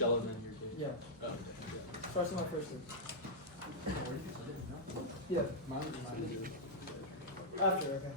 shell and then your gate. Yeah. Oh, okay. Starts with my first loop. Yeah. After, okay.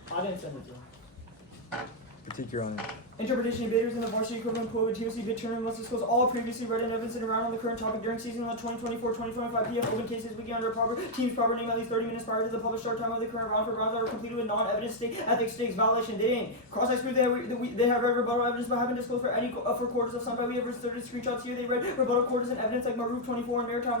I didn't send it to him. Critique your own. Interpretation of bidders in the varsity equivalent quote with TOC bid tournament must disclose all previously read and evidence and around on the current topic during season 2024-2025 PF open cases wiki under proper team's proper name at least 30 minutes prior to the published start time of the current round for rounds that are completed with non-evidence state ethics stakes violation. They didn't cross-eyes proof they have read rebuttal evidence but haven't disclosed for any for quarters of Sunvite. We have inserted screenshots here. They read rebuttal quarters and evidence like Maroof 24 and Maritime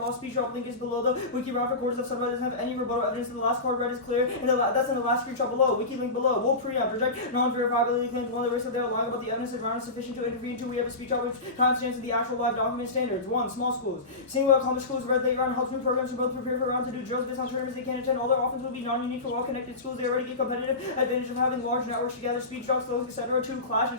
Law speech drop link is below the wiki round for quarters of Sunvite doesn't have any rebuttal evidence. The last card read is clear and that's in the last screenshot below. Wiki link below. We'll preempt reject non-verifiability claims. One of the risks that they are lying about the evidence and round is sufficient to intervene. Two, we have a speech out which timestamps in the actual live document standards. One, small schools. Single accomplished schools read late round helps new programs to both prepare for round to do drills based on tournaments they can attend. All their offense will be non-unique for well-connected schools. They already get competitive advantage of having large networks together, speech docs, flows, etc. Two, clash and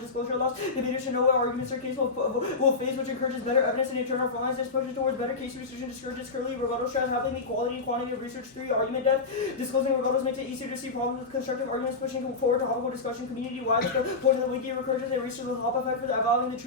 disclosure laws. Debaters should know what arguments their case will face, which encourages better evidence and internal front lines. This pushes towards better case research and discourages curly rebuttal strategies, having the quality and quantity of research. Three, argument depth. Disclosing rebuttals makes it easier to see problems with constructive arguments, pushing forward to topical discussion community-wide. The point of the wiki encourages a research with hop effect for the evaluating the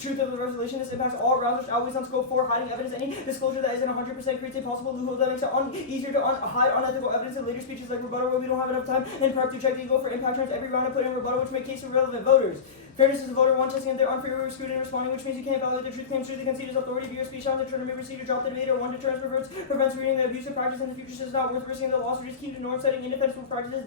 truth of the resolution. This impacts all rounds which always on scope 4, hiding evidence. Any disclosure that isn't 100% creates a possible loophole that makes it easier to hide unethical evidence in later speeches like rebuttal where we don't have enough time and prep to check the go for impact turns every round and put in rebuttal which make case for relevant voters. Fairness is the voter one testing if they're unfair or scrutiny responding, which means you can't evaluate the truth claims through the conceded authority of your speech on the tournament receiver drop the debate or one deterrence prevents reading the abusive practice in the future says not worth risking the loss or just keep the norm setting indefensible practices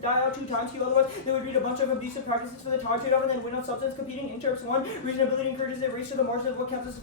die out 2 times you otherwise they would read a bunch of abusive practices for the time trade off and then win on substance competing interrupts. One, reasonability encourages a race to the margin of what counts as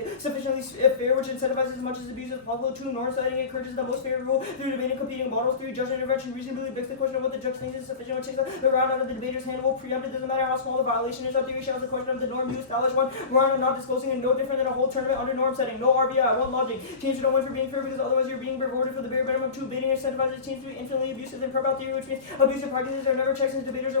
sufficiently fair, which incentivizes as much as abuse as possible. 2, norm setting encourages the most favorable through debating competing models. 3, judge intervention reasonably begs the question of what the judge thinks is sufficient, which takes the round out of the debater's hand. Will preempt it doesn't matter how small the violation is. Up theory shows the question of the norm you establish. 1, round not disclosing and no different than a whole tournament under norm setting. No RBI. 1, logic. Teams don't win for being fair because otherwise you're being rewarded for the bare minimum. 2, bidding incentivizes teams to be infinitely abusive and prep out theory, which means abusive practices are never checked since debaters are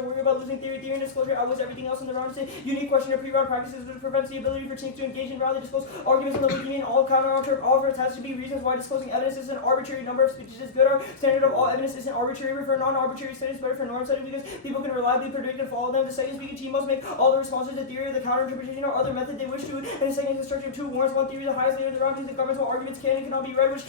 worried about losing theory. Theory and disclosure outweighs everything else in the round. It's a unique question of pre-round practices which prevents the ability for teams to engage in roundly disclose arguments on the wiki and all counter all of it has to be reasons why disclosing evidence is an arbitrary number of speeches is good. Our standard of all evidence isn't arbitrary for non-arbitrary studies, better for norm setting because people can reliably predict and follow them. The second speaking team must make all the responses to theory, the counter interpretation, or other method they wish to. And the second constructive 2 warrants 1 theory, the highest layer of the round means the governmental arguments can and cannot be read, which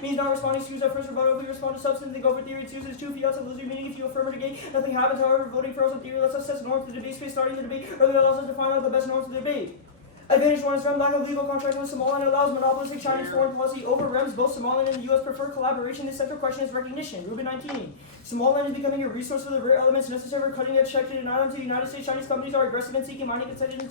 means non-responding to use our first rebuttal. If we respond to substance, they go for theory. It uses 2 fiats and loser, meaning if you affirm or negate, nothing happens. However, voting for us on theory lets us assess norms to the debate space, starting the debate early allows us to find out the best norms for the debate. Advantage 1 is REM lack of legal contract with Somaliland allows monopolistic Chinese foreign policy over REMs. Both Somaliland and the US prefer collaboration. The central question is recognition. Ruben 19. Somaliland is becoming a resource for the rare elements necessary for cutting edge tech to deny them to the United States. Chinese companies are aggressive in seeking mining concessions in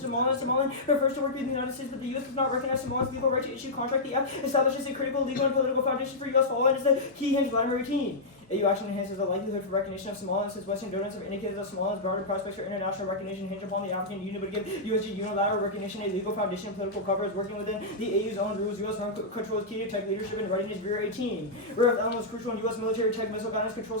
Somaliland. Somaliland prefers to work with the United States, but the US does not recognize Somaliland's legal right to issue contract. The act establishes a critical legal and political foundation for US following is the key hinge Vladimir 18. AU action enhances the likelihood for recognition of Somaliland since Western donors have indicated that Somaliland's broader prospects for international recognition hinge upon the African Union would give USG unilateral recognition a legal foundation and political cover is working within the AU's own rules. US norm control is key to tech leadership and readiness. Bureau 18. Rare earth element is crucial in US military tech, missile guidance control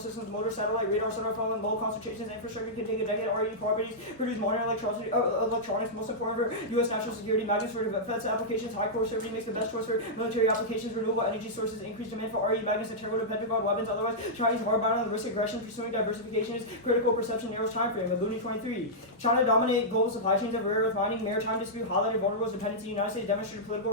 systems, motor, satellite, radar, sonar, phone, and low concentrations. Infrastructure can take a decade. RE properties produce modern electronics, most important for US national security. Magnets for defense applications. High core security makes the best choice for military applications. Renewable energy sources increase demand for RE magnets and terminal Pentagon weapons. Otherwise, Chinese hardbound on the risk aggression. Pursuing diversification is critical. Perception narrows time frame. Abuni 23. China dominate global supply chains of rare earth mining. Maritime dispute highlighted vulnerable dependency. United States demonstrated political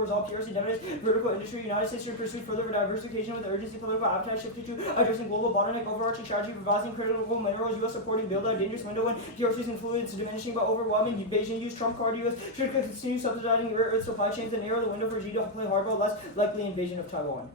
resolve. PRC demonstrates vertical industry. United States should pursue further diversification with urgency. Political appetite shifted to addressing global bottleneck. Overarching strategy revising critical minerals. U.S. supporting build out dangerous window when PRC's influence diminishing but overwhelming. Beijing use Trump card. U.S. should continue subsidizing rare earth supply chains and narrow the window for Xi to play hardball. Less likely invasion of Taiwan.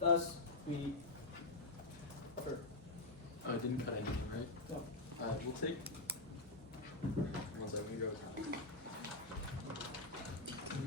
Thus, we. Didn't cut anything, right? No. We'll take. One second, we go.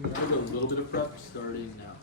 We'll do a little bit of prep starting now.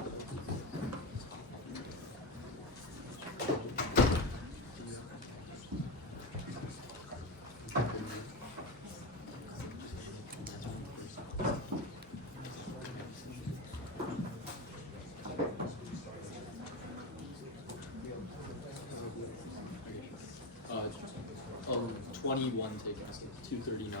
21 taking us to 239.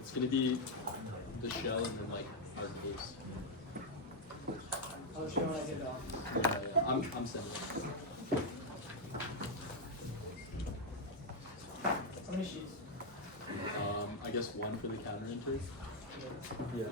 It's gonna be the shell and then like our case. I'll show when I get it off. Yeah, I'm sending it. How many sheets? I guess 1 for the counter enter. Yeah.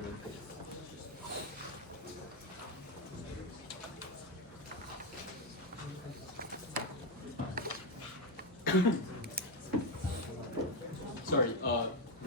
Sorry,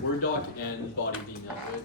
Word doc and body of email, right?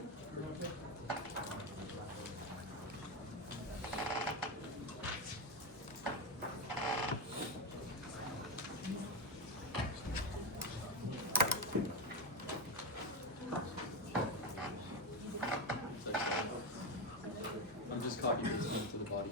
I'm just copying this into the body.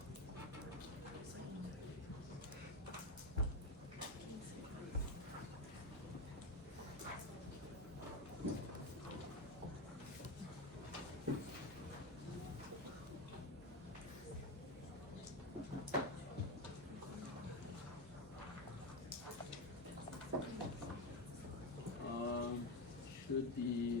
Should be.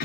I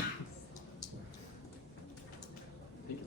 think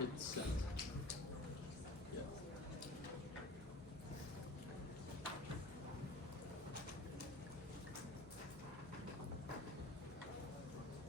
it's sent. Yeah.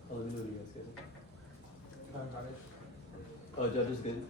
Let me know when you guys get it. I haven't got it. Oh, Judge is good?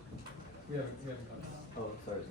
We haven't got it. Oh, sorry.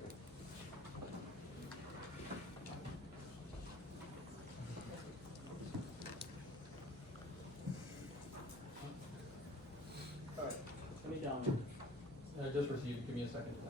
Alright, let me download. I just received. Give me a second to download.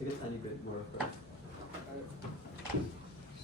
Take a tiny bit more of it.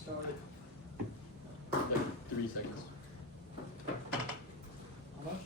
Sorry. Like 3 seconds. How much?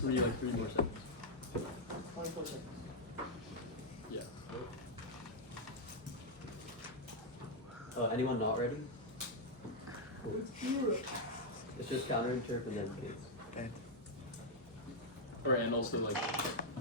3 more seconds. 24 seconds. Yeah. Anyone not ready? It's just counterinterpret and then case. Or and also like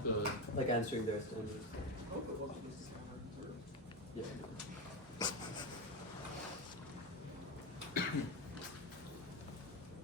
the Like answering their standards. yeah.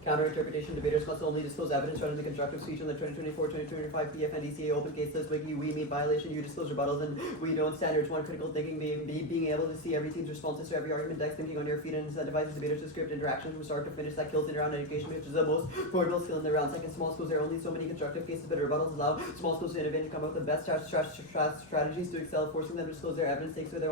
Counter-interpretation debaters must only disclose evidence running the constructive speech on the 2024-2025 PF and DCA open case list. Wiki, we meet violation, you disclose rebuttals, and we don't standards. One, critical thinking, being able to see every team's responses to every argument, dex thinking on your feet, and incentivizes debaters to script interactions from start to finish that kills in-round education, which is the most portable skill in the round. Second, small schools, there are only so many constructive cases, but rebuttals allow small schools to innovate and come up with the best strategies to excel, forcing them to disclose their evidence takes away their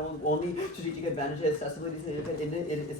only strategic advantage. Accessibility is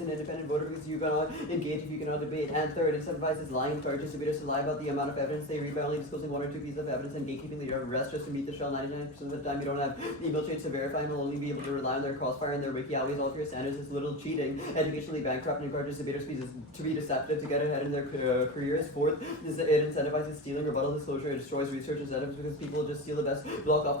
an independent voter because you cannot engage if you cannot debate. And third, incentivizes lying, encourages debaters to lie about the amount of evidence they read by only disclosing 1 or 2 pieces of evidence and gatekeeping the rest just to meet the shell. 99% of the time you don't have the email chains to verify and will only be able to rely on their crossfire and their wiki always alter your standards. It's little cheating, educationally bankrupt, and encourages debaters to be deceptive to get ahead in their careers. Fourth, it incentivizes stealing, rebuttal disclosure, it destroys research incentives because people just steal the best block off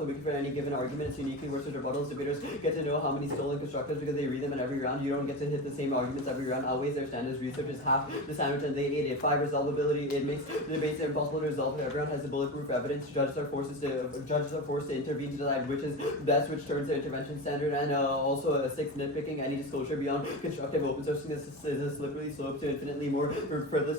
the wiki for any given argument. It's uniquely worse with rebuttals. Debaters get to know how many stolen constructives because they read them in every round. You don't get to hit the same arguments every round. Outweighs their standards. Research is half the standards and they need it. 5, resolvability. It makes the debates impossible to resolve. Everyone has the bulletproof evidence. Judges are forced to intervene to decide which is best, which turns the intervention standard. And also 6, nitpicking. Any disclosure beyond constructive open sourcing is a slippery slope to infinitely more frivolous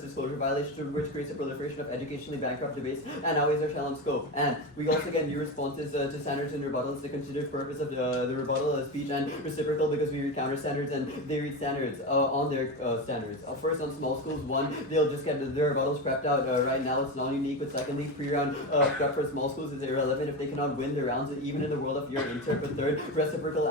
disclosure violations, which creates a proliferation of educationally bankrupt debates and outweighs their challenge scope. And we also get new responses to standards and rebuttals. The considered purpose of the rebuttal speech and reciprocal because we read counter standards and they read standards on their standards. First, on small schools, 1, they'll just get their rebuttals prepped out right now. It's non-unique. But secondly, pre-round prep for small schools is irrelevant if they cannot win their rounds, even in the world of your inter. But third, reciprocal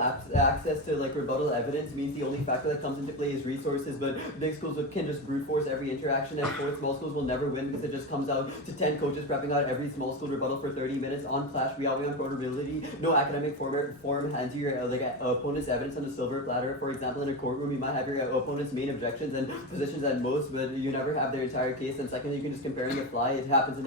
access to like rebuttal evidence means the only factor that comes into play is resources. But big schools can just brute force every interaction. And fourth, small schools will never win because it just comes out to 10 coaches prepping out every small school rebuttal for 30 minutes on Clash. We always on portability. No academic form hands you your opponent's evidence on a silver platter. For example, in a courtroom, you might have your opponent's main objections and positions at most, but you never never have their entire case, and secondly, you can just compare and apply. It happens in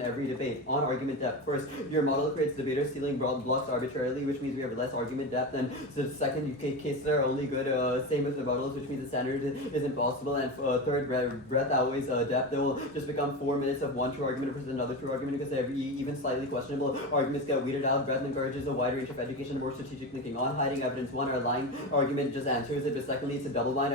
every debate. On argument depth, first, your model creates debaters stealing broad blocks arbitrarily, which means we have less argument depth, and so second, you take cases that are only good, same with rebuttals, which means the standard is impossible, and third, breadth outweighs depth. They will just become 4 minutes of one true argument versus another true argument, because every even slightly questionable arguments get weeded out. Breadth encourages a wide range of education and more strategic thinking. On hiding evidence, one, our lying argument just answers it, but secondly, it's a double bind.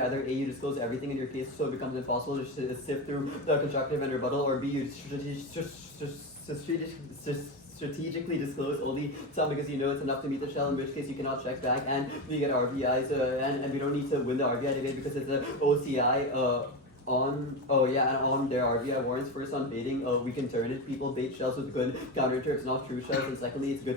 Either A, you disclose everything in your case so it becomes impossible to sift through the constructive and rebuttal, or B, you strategically disclose only some because you know it's enough to meet the shell, in which case you cannot check back, and we get RBIs, and we don't need to win the RBI debate because it's an OCI. On their RBI warrants, first on baiting, we can turn it. People bait shells with good counter-interps, not true shells, and secondly, it's good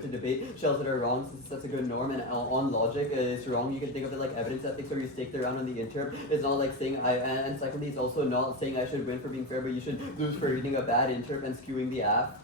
to debate shells that are wrong since that's a good norm, and on logic, it's wrong. You can think of it like evidence ethics, where you stake the round on the interp. It's not like saying and secondly, it's also not saying I should win for being fair, but you should lose for reading a bad interp and skewing the app.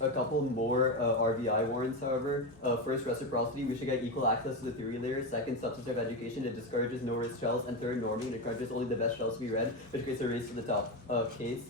A couple more RBI warrants, however. First, reciprocity. We should get equal access to the theory layer. Second, substantive education. It discourages no-risk shells. And third, norming. It encourages only the best shells to be read, which creates a race to the top case.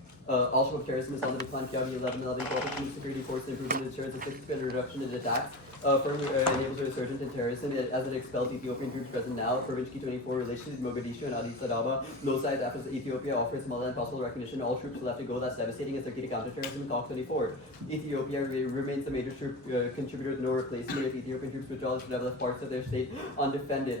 Also, of terrorism is on the decline. County 11 qualification security force improvement insurance, a 6% reduction in attacks. Firm enables a resurgence in terrorism as it expels Ethiopian troops present now. Provincial 24 relations with Mogadishu and Addis Ababa. No sides after Ethiopia offers Malta and possible recognition. All troops left to go. That's devastating. It's a key to counterterrorism in COC 24. Ethiopia remains the major troop contributor with no replacement. If Ethiopian troops withdraw, should have left parts of their state undefended.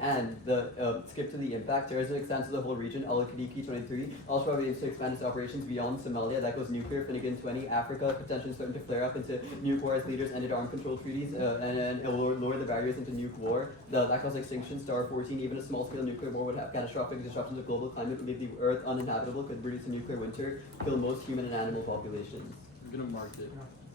And the skip to the impact. Terrorism extends to the whole region. Al-Qadiki 23. Al-Shabaab aims to expand its operations beyond Somalia. That goes nuclear. Finnegan 20. Africa potentially starting to flare up into nuke war as leaders ended armed control treaties. And it will lower the barriers into nuke war. That causes extinction. Star 14. Even a small-scale nuclear war would have catastrophic disruptions of global climate, would make the Earth uninhabitable, could produce a nuclear winter, kill most human and animal populations. I'm gonna mark it.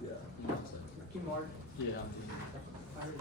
Yeah. Can you mark? Yeah, I'm doing I heard you.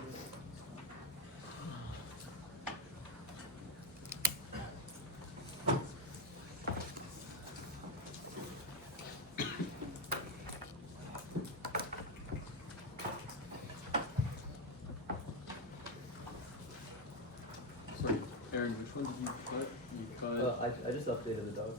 Sorry, Aaron, which one did you cut? You cut. I just updated the dog.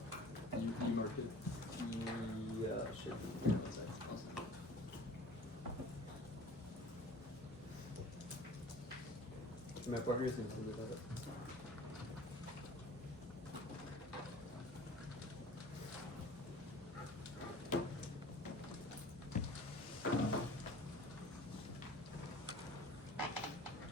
You marked it. Yeah, should be. Yeah, that's it. Awesome. My partner is in with that.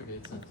Okay, it's sent.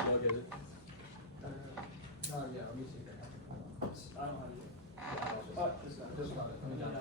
Y'all get it? Yeah, let me see. I don't have it. Oh, this guy. Just got it. No, no, no.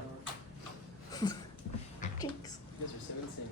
Jinx. You guys are so in sync.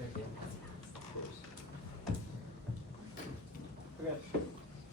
Okay.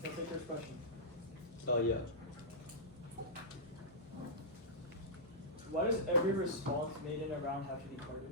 Let's take first question. Yeah. Why does every response made in a round have to be carded?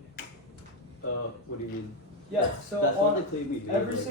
What do you mean? Yeah, so That's on not the claim we made. every right?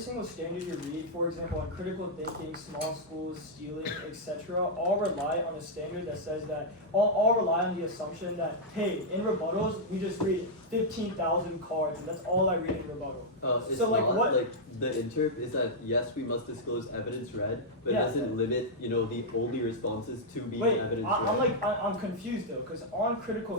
single standard you read, for example, on critical thinking, small schools, stealing, etc., all rely on a standard that says that all rely on the assumption that, hey, in rebuttals we just read 15,000 cards and that's all I read in rebuttal. It's So, like, not, what- like the interp is that yes, we must disclose evidence read, but Yeah. it doesn't limit, the only responses to being Wait, evidence I'm read. I'm confused though, because on critical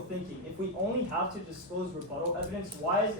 thinking, if we only have to disclose rebuttal evidence, why is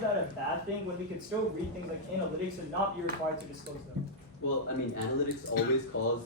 that a bad thing when we could still read things like analytics and not be required to disclose them? Well, I mean, analytics always cause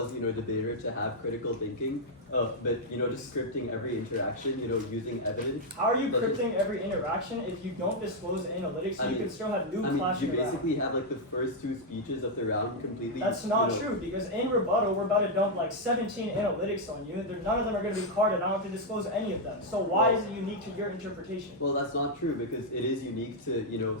debater to have critical thinking, but just scripting every interaction, using evidence. How are you doesn't- crypting every interaction if you don't disclose the analytics? So I you mean- can still have new I mean, clashing you around. basically have like the first two speeches of the round completely. That's not true because in rebuttal we're about to dump like 17 analytics on you. None of them are going to be carded. I don't have to disclose any of them. So why is it unique to your interpretation? Well, that's not true because it is unique to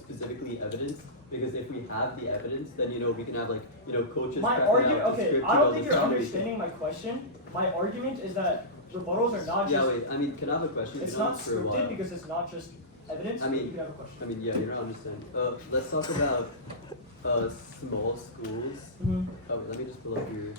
specifically evidence. Because if we have the evidence, then we can have coaches. My prepping argument, out the okay, script, I don't the think you're summary. understanding my question. My argument is that rebuttals are not Yeah, just. wait. I mean, can I have a question? It's You know, not for a while. scripted because it's not just evidence. I mean- you can have a question. I mean, yeah, you don't understand. Let's talk about small schools. Mm-hmm. Oh, let me just pull up your.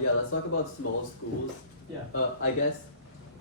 Yeah, let's talk about small schools. Yeah. I guess,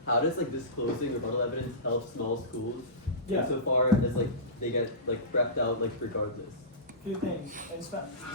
how does like disclosing rebuttal evidence help small schools? Yeah. Insofar as like they get like prepped out like regardless. Few things.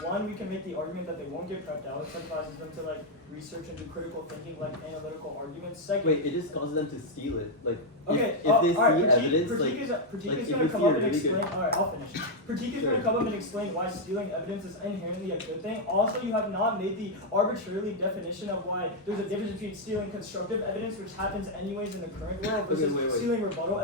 One, we can make the argument that they won't get prepped out. It incentivizes them to like research and do critical thinking, like analytical arguments. Second, Wait, it just causes them to steal it. Like okay, if they see alright, evidence, Pratik is like if gonna you come see a up and really explain. good- Alright, I'll finish. Pratik is Sure. gonna come up and explain why stealing evidence is inherently a good thing. Also, you have not made the arbitrarily definition of why there's a difference between stealing constructive evidence, which happens anyways in the current world, Okay, versus wait. stealing rebuttal Can we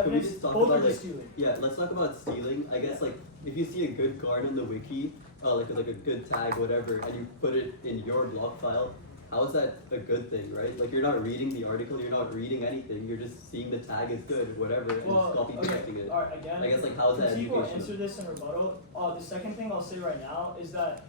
evidence. just talk Both about are just like stealing. yeah? Let's talk about stealing. I guess like if you see a good card on the wiki, like a good tag, whatever, and you put it in your block file, how is that a good thing, right? Like you're not reading the article, you're not reading anything, you're just seeing the tag is good, whatever, and just copy pasting it. Alright, again. I guess like how is that Pratik will educational? answer this in rebuttal. The second thing I'll say right now is that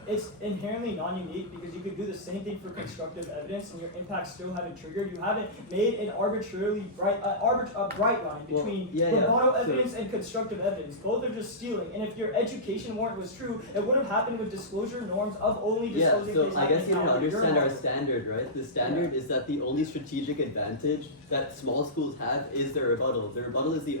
it's inherently non-unique because you could do the same thing for constructive evidence and your impact still haven't triggered. You haven't made an arbitrarily bright line Well, between yeah, rebuttal so- evidence and constructive evidence. Both are just stealing. And if your education warrant was true, it would have happened with disclosure norms of only Yeah, disclosing so things I guess happening you don't now. You're understand our wrong. standard, right? The standard is that the only strategic advantage that small schools have is their rebuttal. The rebuttal is the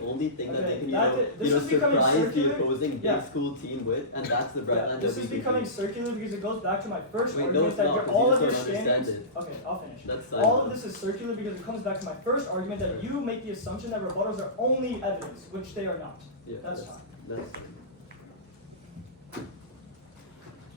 only thing that Okay, they can, this is becoming surprise the circular. opposing big Yeah. school team with, and that's the bright Yeah, line this that is we becoming do. circular because it goes back to my first Wait, no, argument it's that not, you're, 'cause all you of just your don't understand standards. it. Okay, I'll finish. That's All fine. of this is circular because it comes back to my first argument that you make the assumption that rebuttals are only evidence, which they are not. Yeah, That's fine. That's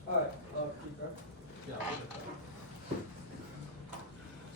Alright, keep going. Yeah. I'll take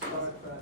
that. Alright, Brad.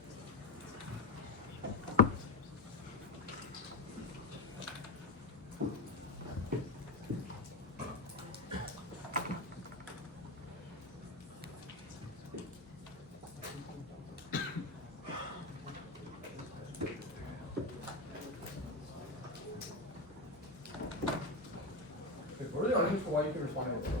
Wait, what are the arguments for why you can respond to rebuttal?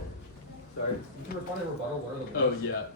Sorry. You can respond to rebuttal. What are the Oh ones? yeah,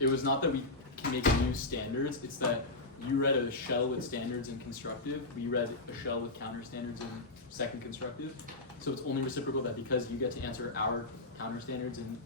it was not that we can make new standards. It's that you read a shell with standards in constructive. We read a shell with counter standards in second constructive. So it's only reciprocal that because you get to answer our counter standards in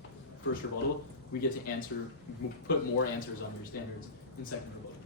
first rebuttal, we get to put more answers on your standards in second rebuttal.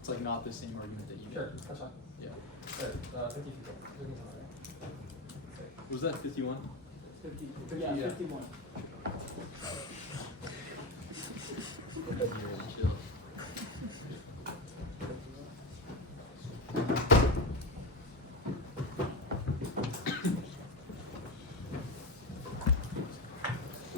It's like not the same argument that you did. Sure, that's fine. Yeah. Alright, 50 people. Was that 51? 50, yeah. 51. Chill.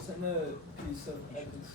Send a piece of evidence.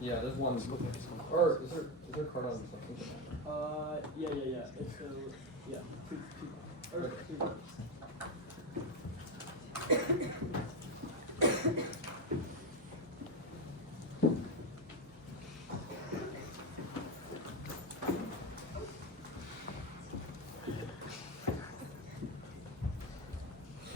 Yeah, there's one. Or is there a card on something? Yeah. It's yeah, two. Or three cards.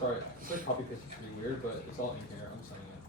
Sorry, this copy paste is pretty weird, but it's all in here. I'm signing it.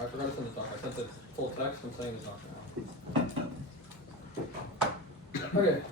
I forgot to send the doc. I sent the full text. I'm sending the doc now. Okay,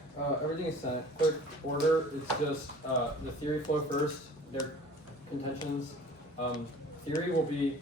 everything is sent. Quick order. It's just the theory flow first. Their contentions. Theory will be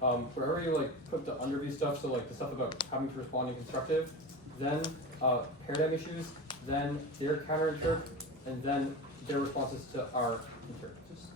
wherever you like put the underview stuff. So like the stuff about having to respond in constructive. Then paradigm issues. Then their counterinterp, and then their responses to our interrogatories.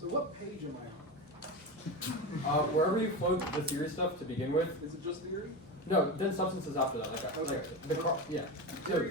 So what page am I Wherever you float the theory stuff to begin with. on? Is it just theory? No, then substances after that. Okay. Yeah. Theory,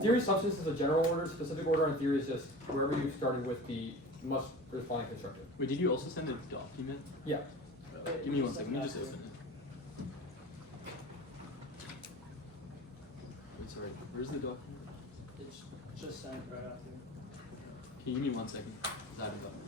Theory, substance is a general order. Specific order on theory is just wherever you started with the must responding constructive. Wait, did you also send a document? Yeah. Give me 1 second. Let me just open it. Wait, sorry. Where's the document? It's just sent right after. Can you give me 1 second? I have a document.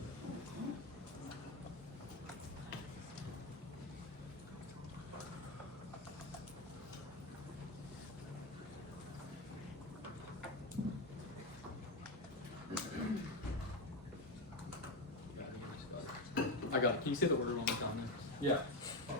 I got it. Can you say the order one more time then? Yeah.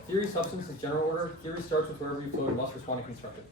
Theory, substance is general order. Theory starts with wherever you float must responding constructive.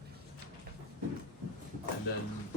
And then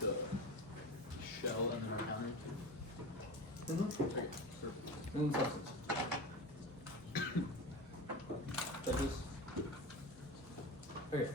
the shell and then our counter. Mm-hmm. Okay, perfect. And substance. Judges. Okay.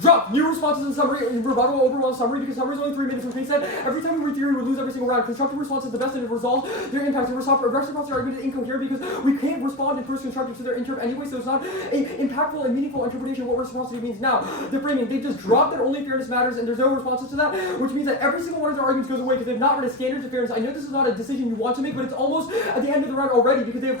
Drop! New responses in summary, rebuttal, overall summary, because summary is only 3 minutes from face set. Every time we read theory, we lose every single round. Constructive response is the best and it resolves their impacts. The reciprocity argument is incoherent because we can't respond in first constructive to their interp anyway, so it's not an impactful and meaningful interpretation of what reciprocity means. Now, the framing, they just dropped that only fairness matters and there's no responses to that, which means that every single one of their arguments goes away because they've not read a standards of fairness. I know this is not a decision you want to make, but it's almost at the end of the round already because they have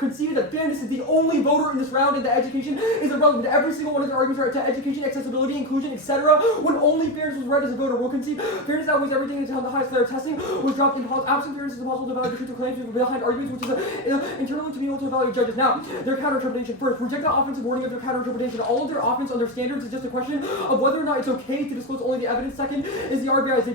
conceded that fairness is the only voter in this round and that education is irrelevant. Every single one of their arguments are to education, accessibility, inclusion, etc. When only fairness was read as a voter, will concede fairness outweighs everything until the highest layer testing was dropped in absent fairness is impossible to validate the truth of claims behind arguments, which is internally to be able to evaluate judges. Now, their counter-interpretation first. Reject the offensive wording of their counter-interpretation. All of their offense on their standards is just a question of whether or not it's okay to disclose only the evidence. Second is the RBIs. They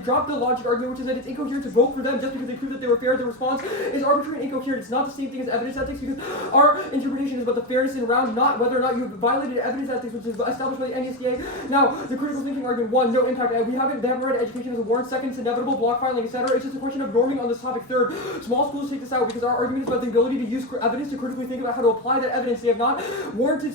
dropped the logic argument, which is that it's incoherent to vote for them just because they proved that they were fair. The response is arbitrary and incoherent. It's not the same thing as evidence ethics because our interpretation is about the fairness in round, not whether or not you have violated evidence ethics, which is established by the NESDA. Now, the critical thinking argument. One, no impact. They haven't read education as a warrant. Second, it's inevitable, block filing, etc. It's just a question of norming on this topic. Third, small schools take this out because our argument is about the ability to use evidence to critically think about how to apply that evidence. They have not warranted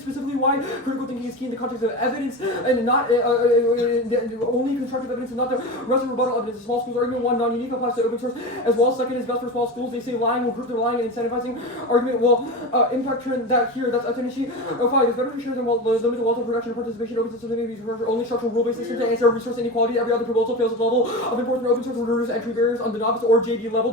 specifically why critical thinking is key in the context of evidence and not only constructive evidence and not the rest of rebuttal evidence. The small schools argument, one, non-unique, applies to open source as well. Second is best for small schools. They say lying will group their lying and incentivizing argument will impact turn that here. That's Atenishi. 5 is better to share than limit the wealth of production and participation. Open systems may be only structural rule-based systems to answer resource inequality. Every other proposal fails at the level of enforcement. Open source will reduce entry barriers on the novice or JD level.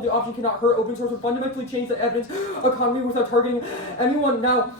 The option cannot hurt. Open source would fundamentally change the evidence economy without targeting anyone. Now,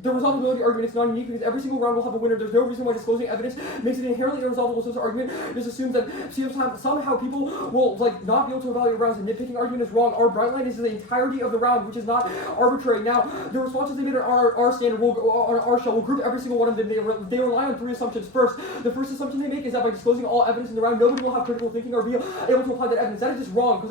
the resolvability argument is not unique because every single round will have a winner. There's no reason why disclosing evidence makes it inherently irresolvable. So this argument just assumes that somehow people will not be able to evaluate rounds. And nitpicking argument is wrong. Our bright line is the entirety of the round, which is not arbitrary. Now, the responses they made on our standard on our shell will group every single one of them. They rely on 3 assumptions. First, the first assumption they make is that by disclosing all evidence in the round, nobody will have critical thinking or be able to apply that evidence. That is just wrong because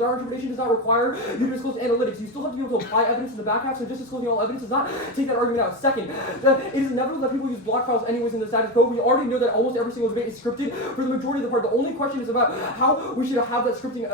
our interpretation does not require you to disclose analytics. You still have to be able to apply evidence in the back half. So just disclosing all evidence does not take that argument out. Second, it is inevitable that people use block files anyways in the status code. We already know that almost every single debate is scripted for the majority of the part. The only question is about how we should have that scripting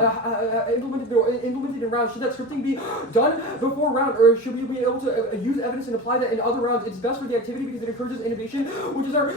implemented in rounds. Should that scripting be done before round, or should we be able to use evidence and apply that in other rounds? It's best for the activity because it encourages innovation, which is our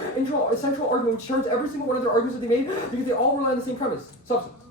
central argument, which turns every single one of their arguments that they made because they all rely on the same premise, substance.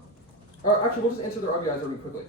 Actually, we'll just answer their RBIs really quickly.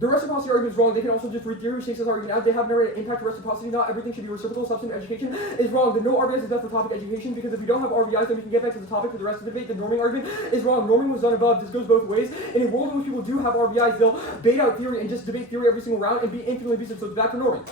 The reciprocity argument is wrong. They can also just read theory, shakes this argument out. They have never impacted reciprocity. Not everything should be reciprocal. Substantive education is wrong. The no RBIs is best for topic education because if we don't have RBIs, then we can get back to the topic for the rest of the debate. The norming argument is wrong. Norming was done above. This goes both ways. In a world in which people do have RBIs, they'll bait out theory and just debate theory every single round and be infinitely abusive. So it's back to norming.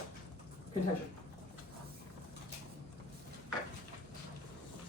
Contention.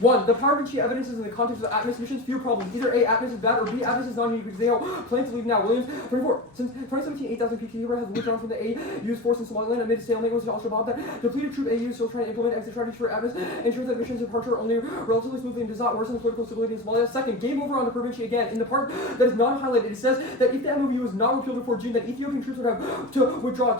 1. The power to achieve evidence is in the context of Atmos missions. Few problems. Either A, Atmos is bad, or B, Atmos is non-unique because they are planning to leave now. Williams, 24. Since 2017, 8,000 PTU has withdrawn from the AU's force in Somaliland amid a stalemate with Al-Shabaab. That depleted troop AU is still trying to implement exit strategies for Atmos, ensures that missions departure are only relatively smoothly and does not worsen the political stability in Somalia. Second, game over on the provincia again. In the part that is not highlighted, it says that if the MOU was not repealed before June, that Ethiopian troops would have to withdraw.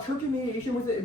Turkey mediation with the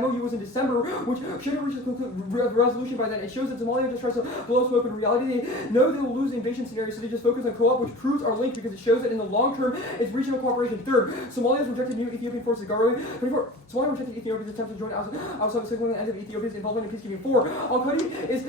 MOU was in December, which should have reached a resolution by then. It shows that Somalia just tries to blow blow smoke, but in reality they know they will lose the invasion scenario, so they just focus on co-op, which proves our link because it shows that in the long term it's regional cooperation. Third, Somalia has rejected new Ethiopian forces. 24. Somalia rejected Ethiopia's attempt to join outside signaling the end of Ethiopia's involvement in peacekeeping. 4. Al-Qaeda is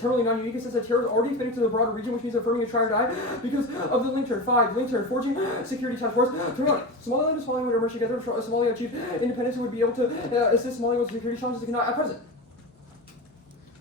totally non-unique. It says that terror is already expanding to the broader region, which means affirming a try or die because of the link turn. 5. Link turn. Forging security task force. 21. Somaliland and Somalia would emerge together. Somalia achieved independence and would be able to assist Somalia with security challenges it cannot at present.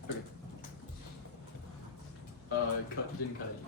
Okay. Didn't cut anything,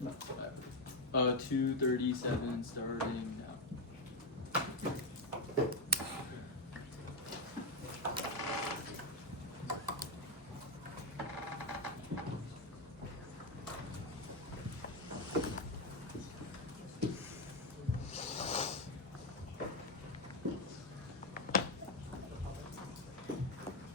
right? No. 2:37 starting now.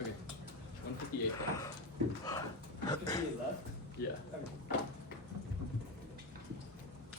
Okay. 158. 58 left. Yeah.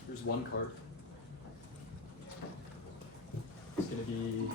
There's one card. It's gonna be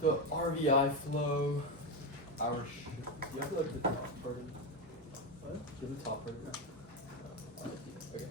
the RVI flow. You have to like the top part. What? Do the top part. Okay.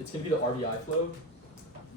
It's gonna be the RVI flow,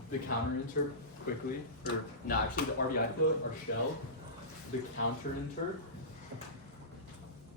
the counter interp quickly, or no, actually the RVI flow, our shell, the counter interp,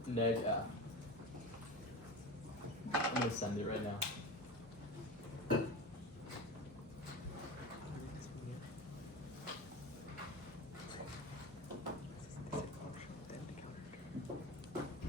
neg F. I'm gonna send it right now.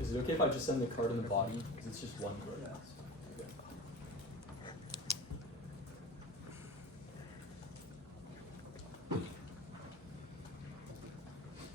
Is it okay if I just send the card in the body? Because it's just one card.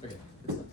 Okay, it's done.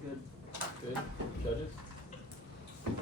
Good. Good. Judges? Could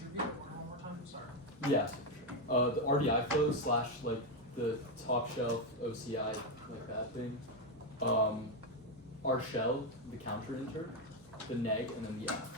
you read the order one more time? I'm sorry. Yeah. The RDI flow slash like the top shelf OCI like that thing. Our shell, the counter inter, the neg, and then the F.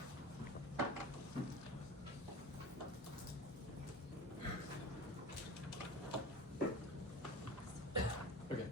Okay.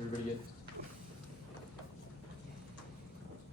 Everybody good?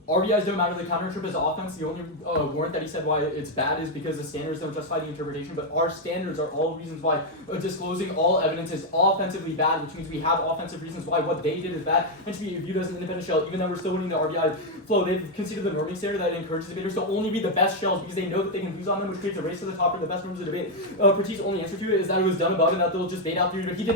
RBIs don't matter, the counter interp is offense. The only warrant that he said why it's bad is because the standards don't justify the interpretation, but our standards are all reasons why disclosing all evidence is offensively bad, which means we have offensive reasons why what they did is bad and should be viewed as an independent shell, even though we're still winning the RBI flow. They've considered the norming standard that encourages debaters to only read the best shells because they know that they can lose on them, which creates a race to the top for the best members of the debate. Pert's only answer to it is that it was done above and that they'll just bait out theory, but he did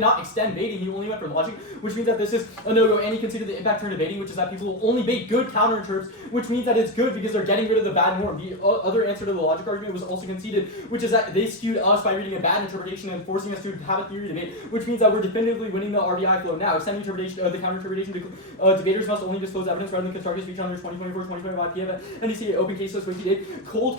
not extend baiting, he only went for logic, which means that this is a no-go, and he considered the impact turn debating, which is that people will only bait good counter interps, which means that it's good because they're getting rid of the bad norm. The other answer to the logic argument was also conceded, which is that they skewed us by reading a bad interpretation and forcing us to have a theory debate, which means that we're definitively winning the RBI flow. Now, extending interpretation, the counter interpretation, debaters must only disclose evidence rather than constructive speech under 2024-2025 PF and DCA open case list, which he did. Cold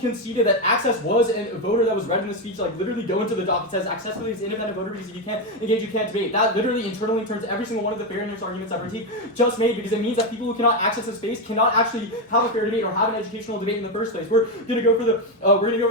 conceded that access was a voter that was read in the speech, like literally go into the doc. It says accessibility is independent voter because if you can't engage, you can't debate. That literally internally turns every single one of the fairness arguments that Bertie just made, because it means that people who cannot access the space cannot actually have a fair debate or have an educational debate in the first place. We're gonna go for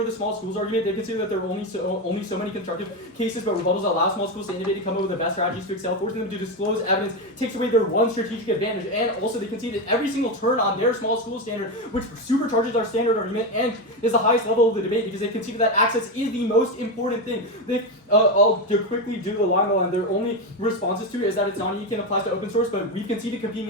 the small schools argument. They consider that there are only so many constructive cases, but rebuttals allow small schools to innovate and come up with the best strategies to excel, forcing them to disclose evidence takes away their one strategic advantage. And also they concede that every single turn on their small school standard, which supercharges our standard argument and is the highest level of the debate, because they conceded that access is the most important thing. They I'll quickly do the line by line. Their only responses to it is that it's non-unique and applies to open source, but we've conceded competing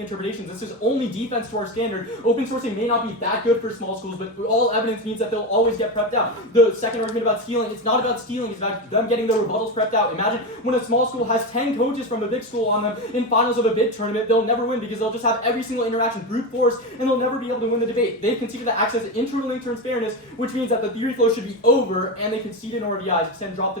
interpretations. This is only defense to our standard, open sourcing may not be that good for small schools, but all evidence means that they'll always get prepped out. The second argument about stealing, it's not about stealing, it's about them getting their rebuttals prepped out. Imagine when a small school has 10 coaches from a big school on them in finals of a big tournament, they'll never win because they'll just have every single interaction brute force and they'll never be able to win the debate. They've conceded that access to internal link turns fairness, which means that the theory flow should be over, and they conceded RDIs, extend drop the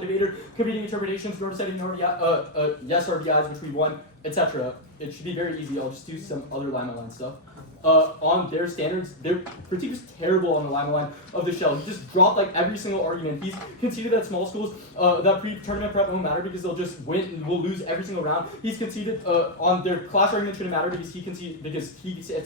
debater, competing interpretations, door setting yes RDIs, which we won, etc. It should be very easy. I'll just do some other line stuff. On their standards, their critique was terrible on the line of the shell. He just dropped like every single argument. He's conceded that small schools, that pre-tournament prep won't matter because they'll just win and will lose every single round. He's conceded on their class argument shouldn't matter because he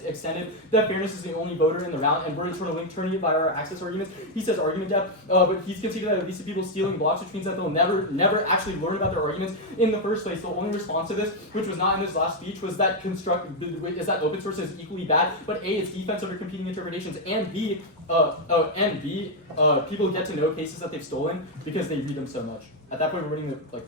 extended that fairness is the only voter in the round, and we're internal link turning it by our access arguments. He says argument depth, but he's conceded that at least the people stealing blocks, which means that they'll never actually learn about their arguments in the first place. The only response to this, which was not in his last speech, was that open source is equally bad. But A, it's defense under competing interpretations, and B, people get to know cases that they've stolen because they read them so much. At that point, we're running the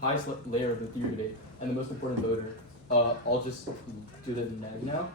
highest layer of the theory debate and the most important voter. I'll just do the neg now.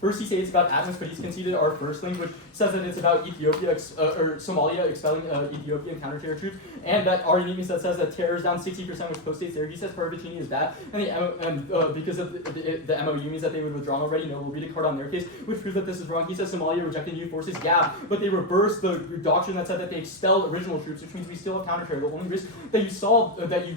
First, he says it's about Atmos, but he's conceded our first link, which says that it's about Ethiopia or Somalia expelling Ethiopian counter-terror troops, and that argument that says that terror is down 60%, which post-states there. He says Parvicini is bad, and because of the MOU means that they would withdraw already. No, we'll read a card on their case, which proves that this is wrong. He says Somalia rejected new forces, yeah, but they reversed the doctrine that said that they expelled original troops, which means we still have counter-terror. The only risk that you solve, that you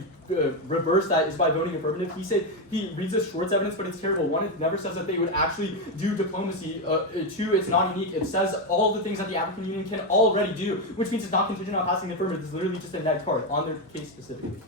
reverse that is by voting affirmative. He said he reads this Schwartz evidence, but it's terrible. One, it never says that they would actually do diplomacy. Two, it's not unique. It says all the things that the African Union can already do, which means it's not contingent on passing the affirmative. It's literally just a neg card on their case specifically.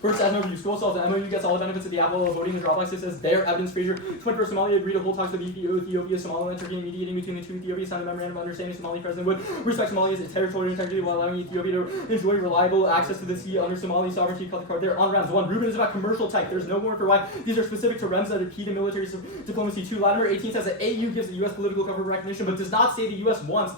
First, as MOU school solves, the MOU gets all the benefits of the apple of voting. The dropbox it says their evidence Fraser. 21st Somalia agreed to hold talks with Ethiopia, Somaliland, Turkey, and mediating between the two Ethiopias, signed a memorandum of understanding. Somali president would respect Somalia's territorial integrity while allowing Ethiopia to enjoy reliable access to the sea under Somali sovereignty. Cut the card there on REMS. 1. Ruben is about commercial type. There's no warrant for why these are specific to REMS that are key to military diplomacy. 2. Latimer 18 says that AU gives the U.S. political cover recognition, but does not say the U.S. wants.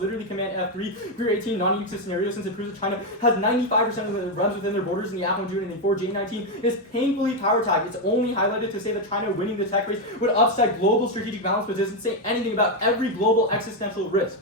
Literally command F3. Figure 18 non-unique scenario since it proves that China has 95% of the REMS within their borders in the Apple June, and in 4. J19 is painfully power tagged. It's only highlighted to say that China winning the tech race would upset global strategic balance, but doesn't say anything about every global existential risk.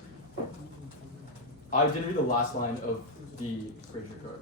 I didn't read the last line of the Fraser card.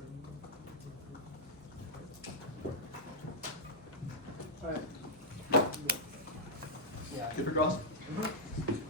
Alright. Yeah. Good for cross?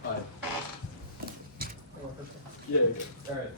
Alright. Yeah, good. Alright.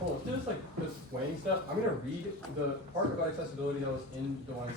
Hold on, just this weighing stuff. I'm gonna read the part about accessibility that was in the 1C.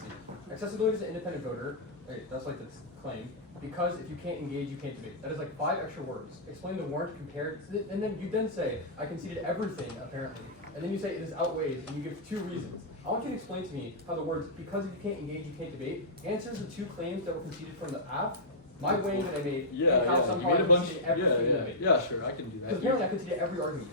Accessibility is an independent voter. Hey, that's like the claim. Because if you can't engage, you can't debate. That is like 5 extra words. Explain the warrant, compare it, and then you say, I conceded everything, apparently. And then you say it is outweighs, and you give 2 reasons. I want you to explain to me how the words, because if you can't engage, you can't debate, answers the 2 claims that were conceded from the app, my weighing that I made, and how somehow I conceded everything that I made. Yeah, sure, I can do that. Because apparently I conceded every argument.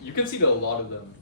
You can see a lot of them,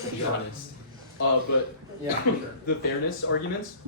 to be honest. But Yeah, sure. the fairness arguments,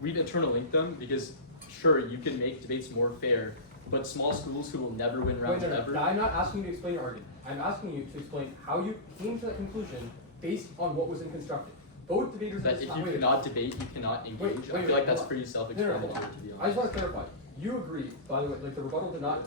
we'd eternal link them because sure, you can make debates more fair, but small schools who will never win rounds ever. I'm not asking you to explain your argument. I'm asking you to explain how you came to that conclusion based on what was in constructed. Both debaters That if you cannot debate, you cannot engage. I feel like that's pretty self-explanatory, to be honest. I just want to clarify. You agree, by the way, like the rebuttal did not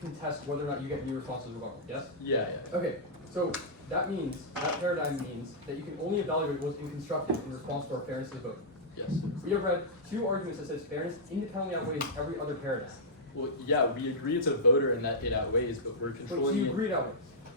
contest whether or not you get new responses to the rebuttal, yes? Yeah. Okay, so that means, that paradigm means that you can only evaluate what's in constructed in response to our fairness of the vote. Yes. We have read 2 arguments that says fairness independently outweighs every other paradigm. Well, yeah, we agree it's a voter and that it outweighs, but we're So controlling. you agree it outweighs.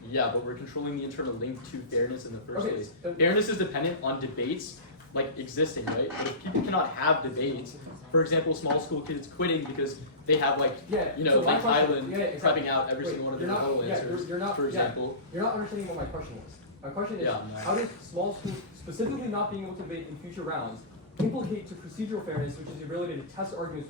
Yeah, but we're controlling the internal link to fairness in the first Okay, place. then- Fairness is dependent on debates, like existing, right? But if people cannot have debates, for example, small school kids quitting because they have like, So my like question- Highland exactly. prepping out every Wait, single one of you're their not- rebuttal answers, you're not- for example. You're not understanding what my question was. My question is, Yeah, no. how does small schools, specifically not being able to debate in future rounds, implicate to procedural fairness, which is the ability to test arguments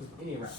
within a round?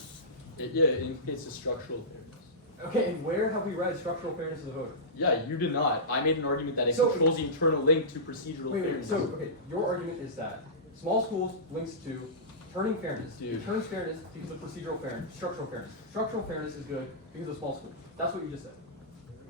It implicates the structural fairness. Okay, and where have we read structural fairness of the voter? Yeah, you did not. I made an argument that it So- controls the internal link to procedural Wait, fairness. so, okay, your argument is that small schools links to turning fairness. Dude. It turns fairness because of procedural fairness, structural fairness. Structural fairness is good because of small schools. That's what you just said.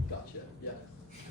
Gotcha, yeah.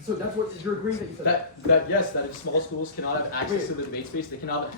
So that's what you're agreeing that you said. That if small schools cannot have access to the debate space, they cannot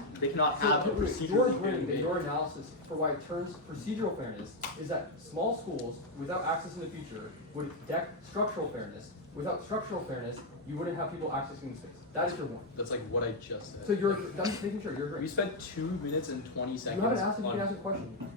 have a procedure. You're agreeing that your analysis for why it turns procedural fairness is that small schools without access in the future would deck structural fairness. Without structural fairness, you wouldn't have people accessing the space. That is your one. That's like what I just said. So I'm just making sure you're We agreeing. spent 2 minutes and 20 seconds. You haven't asked if you on- can ask a question.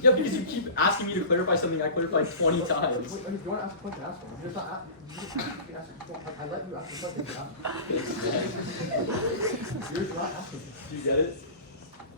Yeah, because you keep asking me to clarify something I clarified 20 times. Wait, if you want to ask a question, ask one. You're just not asking. You just ask. I let you ask the question. You're just not asking. Do you get it?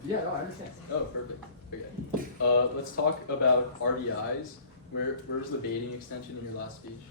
Yeah, no, I understand. Oh, perfect. Okay. Let's talk about RDIs. Where's the baiting extension in your last speech?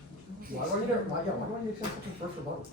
Why do I need to? Why do I need to accept something first rebuttal?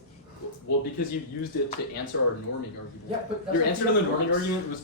Well, because you used it to answer our norming argument. Yeah, but that's Your not- answer to the norming argument was,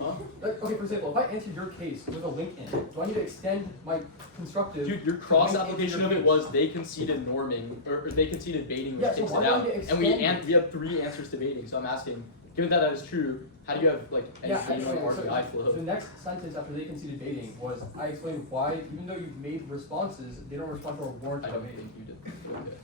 huh? Like, okay, for example, if I answer your case with a link in, do I need to extend my constructive? Dude, your to cross link application into of your it was they conceded norming, or they conceded baiting, which Yeah, so takes why it do I out. need to And extend we have 3 answers to baiting. So I'm asking, given that is true, how do you have like any Yeah, baiting on actually, RDI so the flow? next sentence after they conceded baiting was, I explained why, even though you've made responses, they don't respond to a warrant I of don't baiting. think you did. Okay.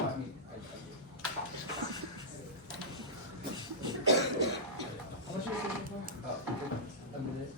I mean, How much are you taking for? a minute.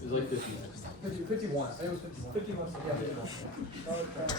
It was like 50 minutes. 51. I think it was 51. 51. Yeah, 51.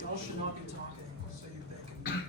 Y'all should not be talking, so they can.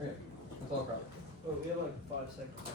Okay, that's all crowd. Oh, we have like 5 seconds.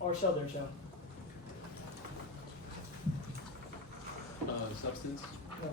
Or Southern Shell. Substance? No.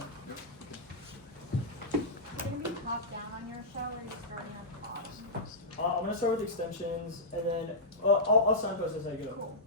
Can we top down on your show, or are you starting on bottom? I'm gonna start with extensions, and then I'll signpost as I go. Cool.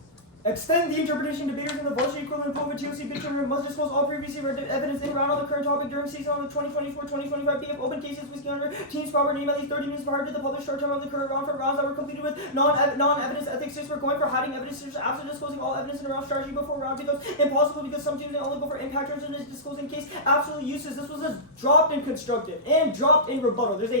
Extend the interpretation debaters in the varsity equivalent pool of a TOC bid term must disclose all previously read evidence in round on the current topic during season on the 2024-2025 PF open cases whiskey under team's proper name at least 30 minutes prior to the published start time of the current round for rounds that were completed with non-evidence ethics tips. We're going for hiding evidence tips after disclosing all evidence in a round strategy before round becomes impossible because some teams only go for impact turns and is disclosing case absolute uses. This was just dropped in constructive and dropped in rebuttal. There's a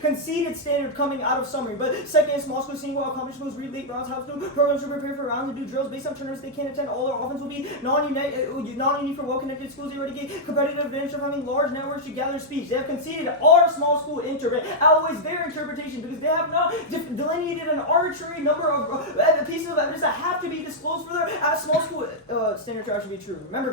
conceded standard coming out of summary, but second is small school seeing what accomplishments read late rounds, how to do programs to prepare for rounds and do drills based on tournaments they can't attend. All their offense will be non-unique for well-connected schools. They already get competitive advantage of having large networks to gather speech. They have conceded our small school interpret outweighs their interpretation because they have not delineated an arbitrary number of pieces of evidence that have to be disclosed for their small school standard to actually be true. Remember,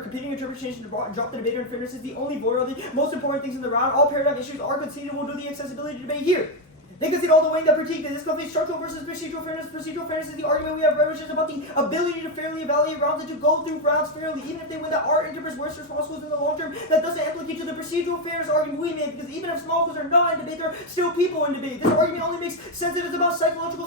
competing interpretation to drop the debater in fairness is the only vote of the most important things in the round. All paradigm issues are conceded. We'll do the accessibility debate here. They concede all the way that critique that this conflict structural versus procedural fairness. Procedural fairness is the argument we have read, which is about the ability to fairly evaluate rounds and to go through rounds fairly. Even if they win, that our interprets worse for small schools in the long term, that doesn't implicate to the procedural fairness argument we make, because even if small schools are not in debate, there are still people in debate. This argument only makes sense if it's about psychological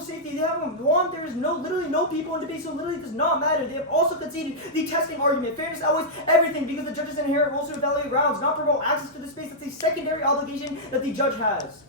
safety. They haven't won, there is literally no people in debate, so literally it does not matter. They have also conceded the testing argument. Fairness outweighs everything because the judge's inherent rules to evaluate rounds, not promote access to the space. That's a secondary obligation that the judge has.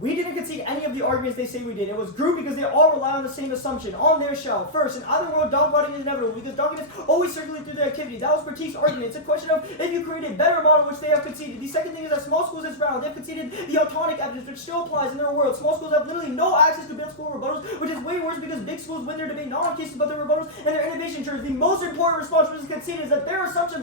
We didn't concede any of the arguments they say we did. It was grouped because they all rely on the same assumption, on their shell. First, in either world, dogfighting is inevitable because documents always circulate through the activity. That was critique's argument. It's a question of if you create a better model, which they have conceded. The second thing is that small schools this round, they've conceded the autonomic evidence, which still applies in their world. Small schools have literally no access to big school rebuttals, which is way worse because big schools win their debate not on cases but their rebuttals and their innovation terms. The most important response which is conceded is that their assumption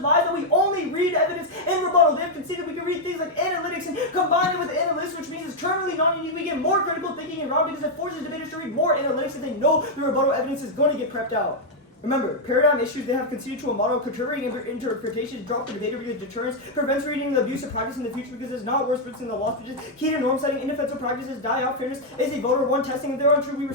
lies that we only read evidence in rebuttal. They have conceded we can read things like analytics and combine it with analytics, which means it's terminally non-unique. We get more critical thinking in round because it forces debaters to read more analytics if they know the rebuttal evidence is going to get prepped out. Remember, paradigm issues they have conceded to a model of contrary interpretation drop the debater because deterrence prevents reading the abusive practice in the future because it's not worth fixing the loss, which is key to norm setting. Indefensible practices die out. Fairness is a voter one testing. If they're untrue, we were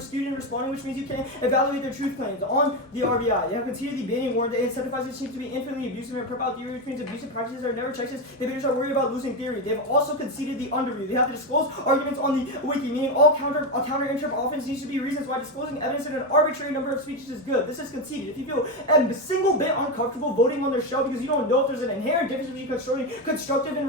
student responding, which means you can evaluate their truth claims. On the RBI, they have conceded the banning warrant that incentivizes seems to be infinitely abusive and prep out theory, which means abusive practices are never checked. Debaters are worried about losing theory. They have also conceded the underview. They have to disclose arguments on the wiki, meaning all counter interp offense needs to be reasons why disclosing evidence in an arbitrary number of speeches is good. This is conceded. If you feel a single bit uncomfortable voting on their show because you don't know if there's an inherent difference between constructive and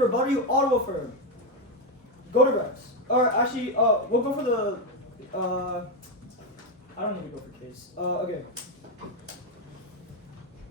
rebuttal, you auto-affirm. Go to reps. Or actually, we'll go for the, I don't need to go for case. Okay.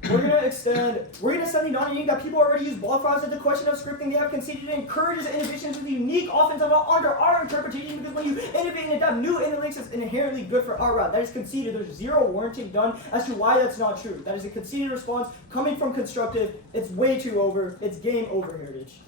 We're gonna send the non-unique that people already use ball frogs at the question of scripting. They have conceded it encourages innovations with unique offensive under our interpretation because when you innovate and adopt new analytics, it's inherently good for our route. That is conceded. There's zero warranting done as to why that's not true. That is a conceded response coming from constructive. It's way too over. It's game over, Heritage.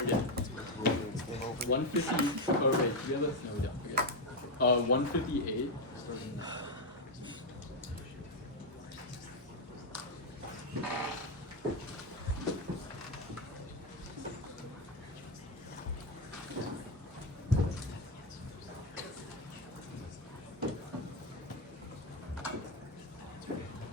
Again. 150. Oh wait, we have a no, we don't. Okay. 158. Starting.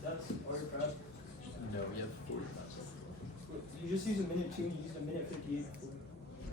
That's all your prep. No, we have 45. You just used a minute 2, you used a minute 58.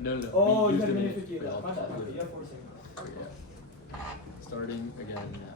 No. Oh, we you used had a minute minute 58. for all My bad. time. You have 40 seconds. Yeah. Starting again now.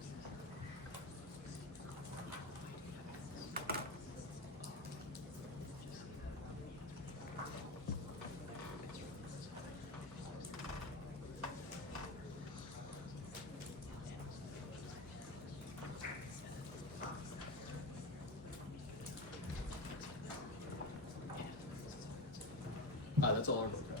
That's all our vocab.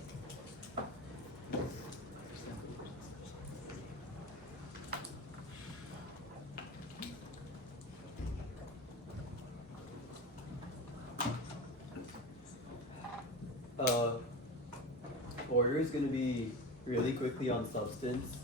Order is going to be really quickly on substance.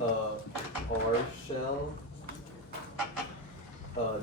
Our shell,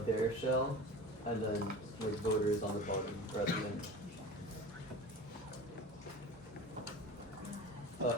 their shell, and then like voters on the bottom, president.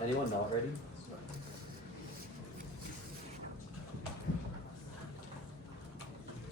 Anyone not ready?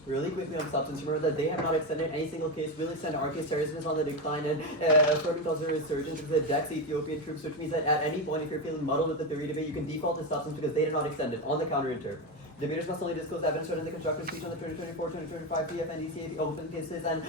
Really quickly on substance, remember that they have not extended any single case. Will extend our case. Terrorism is on the decline, and according to the resurgence of the Dex Ethiopian troops, which means that at any point, if you're feeling muddled with the theory debate, you can default to substance because they did not extend it on the counter-inter. Debaters must only disclose evidence in the constructive speech on the 2024-2025 PF and DCA open cases and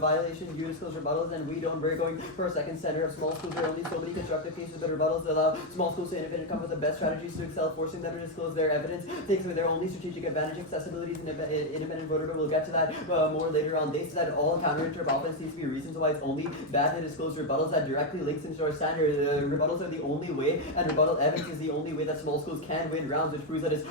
violation, you disclose rebuttals, and we don't. We're going for a second center of small schools. There are only so many constructive cases, but rebuttals allow small schools to innovate and come with the best strategies to excel, forcing them to disclose their evidence takes away their only strategic advantage. Accessibility is an independent voter, but we'll get to that more later on. They said that all counter-inter offense needs to be reasons why it's only bad to disclose rebuttals that directly links into our standard. Rebuttals are the only way, and rebuttal evidence is the only way that small schools can win rounds, which proves that it's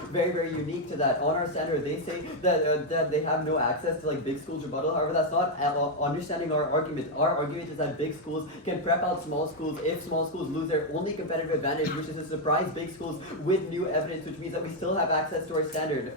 very, very unique to that. On our standard, they say that that they have no access to like big schools rebuttal. However, that's not understanding our argument. Our argument is that big schools can prep out small schools if small schools lose their only competitive advantage, which is to surprise big schools with new evidence, which means that we still have access to our standard.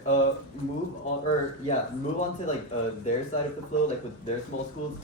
Move on to like their side of the flow, like with their small schools.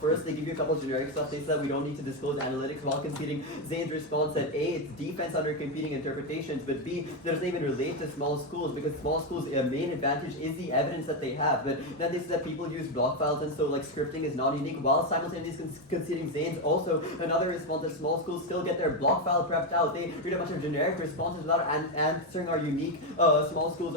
First, they give you a couple of generic stuff. They said that we don't need to disclose analytics, while conceding Zane's response that A, it's defense under competing interpretations, but B, that doesn't even relate to small schools because small schools' main advantage is the evidence that they have. But then they said that people use block files, and so like scripting is not unique, while simultaneously conceding Zane's also another response that small schools still get their block file prepped out. They read a bunch of generic responses without answering our unique small schools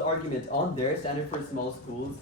argument. On their standard for small schools,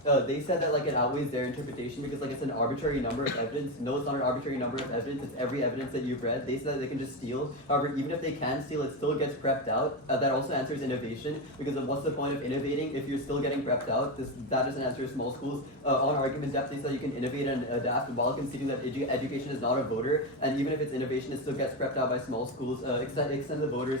they said that like it outweighs their interpretation because like it's an arbitrary number of evidence. No, it's not an arbitrary number of evidence. It's every evidence that you've read. They said that they can just steal. However, even if they can steal, it still gets prepped out. That also answers innovation because of what's the point of innovating if you're still getting prepped out? That doesn't answer small schools. On argument depth, they said you can innovate and adapt while conceding that education is not a voter, and even if it's innovation, it still gets prepped out by small schools. Extend the voters.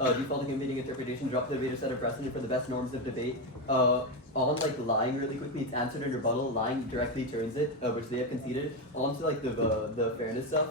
Default to competing interpretation. Drop the debater set a precedent for the best norms of debate. On like lying really quickly, it's answered in rebuttal. Lying directly turns it, which they have conceded. On to like the fairness stuff.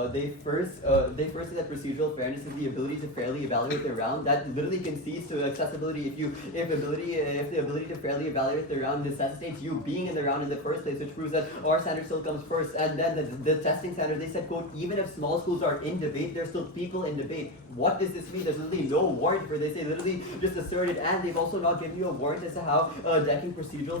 They first say that procedural fairness is the ability to fairly evaluate the round. That literally concedes to accessibility. If the ability to fairly evaluate the round necessitates you being in the round in the first place, which proves that our standard still comes first. And then the testing standard, they said, quote, even if small schools are in debate, there's still people in debate. What does this mean? There's literally no warrant for this. They literally just asserted, and they've also not given you a warrant as to how decking procedural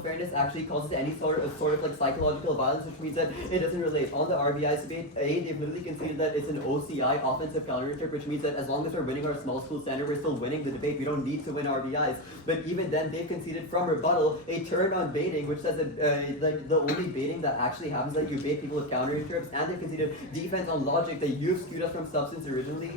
fairness actually causes any sort of like psychological violence, which means that it doesn't relate. On the RBI's debate, they've literally conceded that it's an OCI, offensive counterinter, which means that as long as we're winning our small school standard, we're still winning the debate. We don't need to win RBIs. But even then, they've conceded from rebuttal a turn on baiting, which says that like the only baiting that actually happens is that you bait people with counterinterps, and they've conceded defense on logic that you've skewed us from substance originally,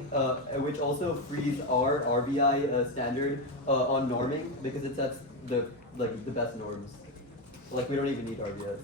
which also frees our RBI standard on norming because it sets the best norms. Like we don't even need RBIs.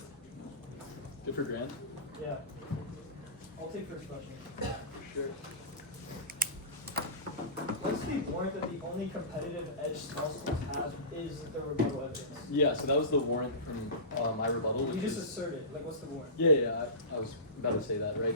Good for Grant. Yeah. I'll take first question. Sure. Let's be warned that the only competitive edge small schools have is the rebuttal evidence. Yeah, so that was the warrant from my rebuttal. You which just is- asserted. Like, what's the warrant? Yeah, I was about to say that, right?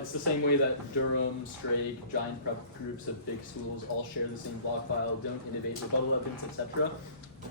It's the same way that Durham, Strake, giant prep groups of big schools all share the same block file, don't innovate, rebuttal evidence, etc.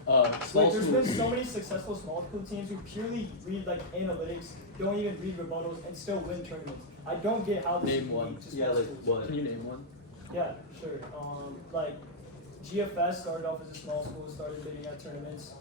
Small Like, there's schools. been so many successful small school teams who purely read like analytics, don't even read rebuttals, and still win tournaments. I don't get how this Name is one. unique to small Yeah, like schools. what? Can you name one? Yeah, sure. Like GFS started off as a small school, started bidding at tournaments.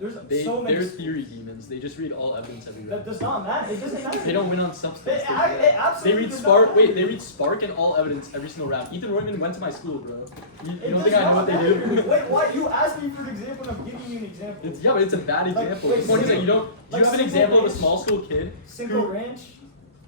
There's so many. They're theory demons. They just read all evidence every That round. does not matter. It doesn't matter. They don't win on substance. It absolutely They read does Spark. not Wait, matter. they read Spark and all evidence every single round. Ethan Royman went to my school, bro. You It don't does think I know not what they do? matter. Wait, why? You asked me for an example, and I'm giving you an example. Yeah, but it's a bad Like, example. wait, the point is that you don't. Do like you have an Simple example of a Ranch- small school kid? Cinco who- Ranch.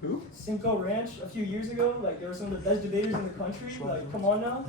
Who? Cinco Ranch a few years ago, like they were some of the best debaters in the country. Like, come on now.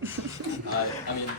I mean, You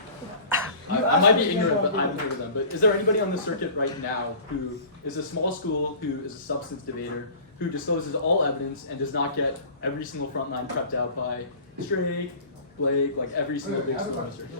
I might asked be me ignorant, about but I've the- heard of them. But is there anybody on the circuit right now who is a small school, who is a substance debater, who discloses all evidence and does not get every single front line prepped out by Strake, Blake, like every single big school on the circuit?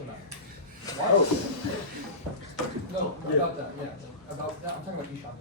No, Yeah. about that, yeah. About that, I'm talking about eShop.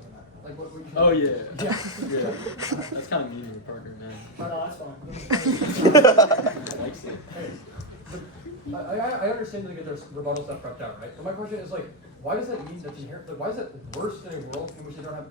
Like what you should Oh yeah. Yeah. Yeah. That's kind of mean with Parker, man. Oh, no, that's fine. He likes it. I understand that they get their rebuttal stuff prepped out, right? But my question is like, why does that mean that's inherent? Like, why is that worse than a world in which they don't have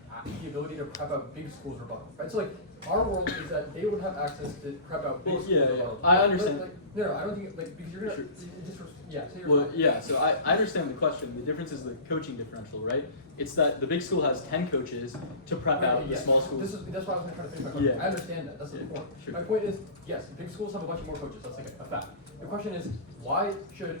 the ability to prep out big schools' rebuttal, right? So like, our world is that they would have access to prep out big Well, schools' yeah, rebuttal. I understand. Like, no, I don't think like because you're gonna Sure. it just yeah. So you're Well, yeah, so I understand the question. The difference is the coaching differential, right? It's that the big school has 10 coaches to prep out the Yeah, small schools. That's why I was trying to finish my question. Yeah. I understand that. That's the Yeah, point. sure. My point is, yes, big schools have a bunch more coaches. That's like a fact. The question is, why should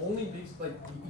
only big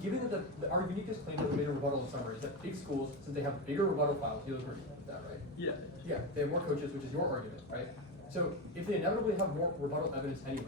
given that our uniqueness claim that we made a rebuttal in summary is that big schools, since they have bigger rebuttal files, you agree with that, right? Yeah. Yeah, they have more coaches, which is your argument, right? So if they inevitably have more rebuttal evidence anyways,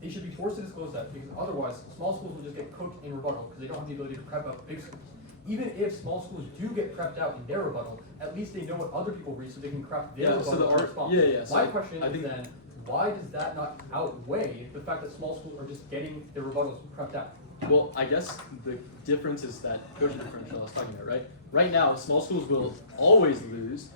they should be forced to disclose that because otherwise small schools will just get cooked in rebuttal because they don't have the ability to prep out big schools. Even if small schools do get prepped out in their rebuttal, at least they know what other people read so they can craft their Yeah, so rebuttal the in response. yeah. So My question I is think then, why does that not outweigh the fact that small schools are just getting their rebuttals prepped out? Well, I guess the difference is that coaching differential I was talking about, right? Right now, small schools will always lose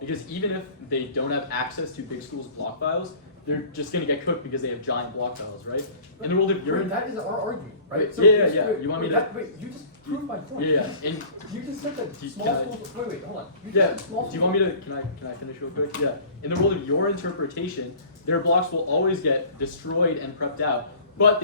because even if they don't have access to big schools' block files, they're just going to get cooked because they have giant block files, right? In the world of Wait, that is our argument, right? Wait, yeah. wait, You want me wait, to- that- wait, you just proved my point. Yeah. And You just said that Do you- small can I- schools. Wait, hold on. You just yeah, said small do you want me schools- to? Can I finish real quick? Yeah. In the world of your interpretation, their blocks will always get destroyed and prepped out. But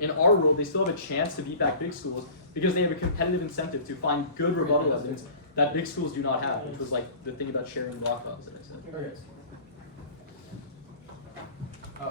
in our world, they still have a chance to beat back big schools because they have a competitive incentive to find good rebuttal evidence that big schools do not have, which was like the thing about sharing block files that I said. Okay.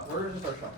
We're gonna start shot.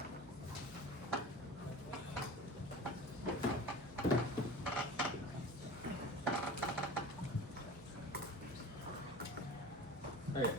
Okay.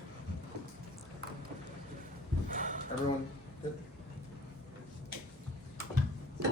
Everyone good?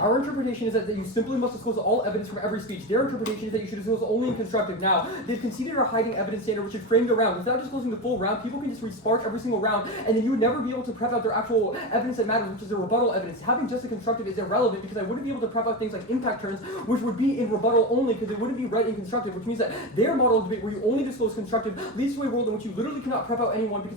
Our interpretation is that you simply must disclose all evidence from every speech. Their interpretation is that you should disclose only in constructive. Now, they've conceded our hiding evidence standard, which should frame the round. Without disclosing the full round, people can just read sparks every single round, and then you would never be able to prep out their actual evidence that matters, which is their rebuttal evidence. Having just a constructive is irrelevant because I wouldn't be able to prep out things like impact turns, which would be in rebuttal only because it wouldn't be right in constructive, which means that their model of debate where you only disclose constructive leads to a world in which you literally cannot prep out anyone because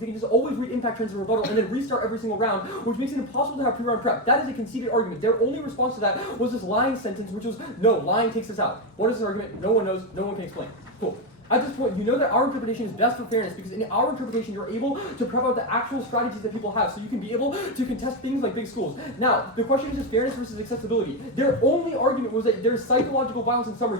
they can just always read impact turns in rebuttal and then restart every single round, which makes it impossible to have pre-round prep. That is a conceded argument. Their only response to that was this lying sentence, which was, no, lying takes us out. What is this argument? No one knows, no one can explain. Cool. At this point, you know that our interpretation is best for fairness because in our interpretation, you're able to prep out the actual strategies that people have so you can be able to contest things like big schools. Now, the question is just fairness versus accessibility. Their only argument was that there's psychological violence in summary.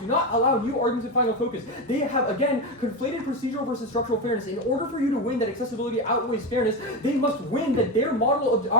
Do not allow new arguments in final focus. They have, again, conflated procedural versus structural fairness. In order for you to win that accessibility outweighs fairness, they must win that our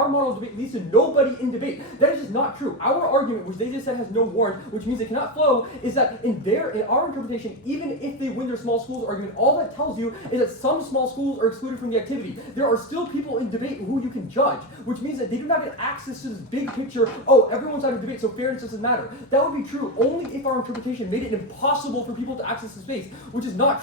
model of debate leads to nobody in debate. That is just not true. Our argument, which they just said has no warrant, which means it cannot flow, is that in our interpretation, even if they win their small schools argument, all that tells you is that some small schools are excluded from the activity. There are still people in debate who you can judge, which means that they do not get access to this big picture, oh, everyone's out of debate, so fairness doesn't matter. That would be true only if our interpretation made it impossible for people to access the space, which is not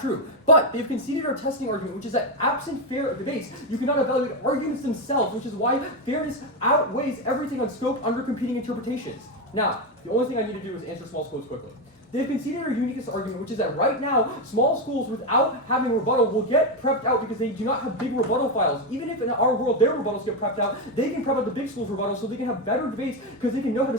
true. But they've conceded our testing argument, which is that absent fair debates, you cannot evaluate arguments themselves, which is why fairness outweighs everything on scope under competing interpretations. Now, the only thing I need to do is answer small schools quickly. They've conceded our uniqueness argument, which is that right now, small schools without having rebuttal will get prepped out because they do not have big rebuttal files. Even if in our world their rebuttals get prepped out, they can prep out the big schools' rebuttals so they can have better debates because they can know how to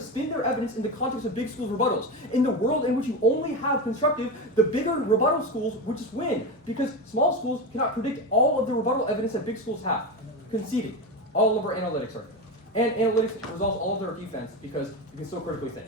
spin their evidence in the context of big schools' rebuttals. In the world in which you only have constructive, the bigger rebuttal schools would just win because small schools cannot predict all of the rebuttal evidence that big schools have. Conceded. All of our analytics argument. And analytics resolves all of their defense because you can still critically think.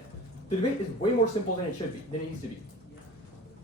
The debate is way more simple than it should be, than it needs to be.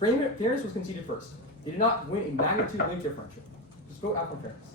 Fairness was conceded first. They did not win a magnitude link differential. Just vote out for fairness.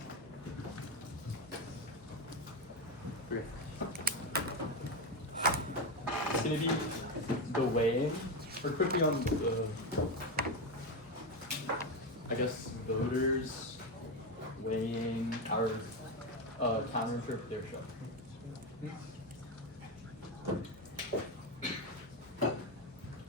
Okay. It's gonna be the weighing, or quickly on the, I guess, voters weighing our counterinterpret their show.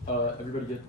Everybody good?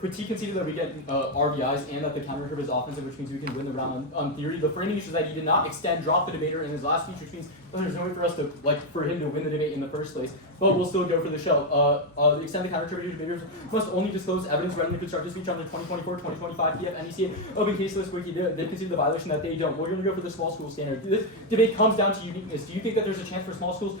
Petit conceded that we get RBIs and that the counter curve is offensive, which means we can win the round on theory. The framing issue is that he did not drop the debater in his last speech, which means that there's no way for us to for him to win the debate in the first place. But we'll still go for the shell. The extent the counter curve debaters must only disclose evidence read in the constructive speech on the 2024-2025 PF NECA open case list wiki. They conceded the violation that they don't. We're going to go for the small school standard. This debate comes down to uniqueness. Do you think that there's a chance for small schools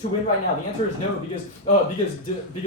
to win right now? The answer is no, because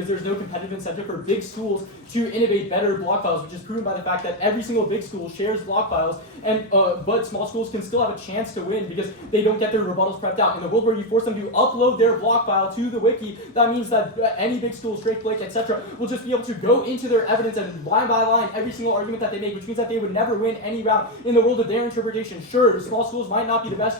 there's no competitive incentive for big schools to innovate better block files, which is proven by the fact that every single big school shares block files, and but small schools can still have a chance to win because they don't get their rebuttals prepped out. In the world where you force them to upload their block file to the wiki, that means that any big school, Drake, Blake, etc., will just be able to go into their evidence and line by line every single argument that they make, which means that they would never win any round. In the world of their interpretation, sure, small schools might not be the best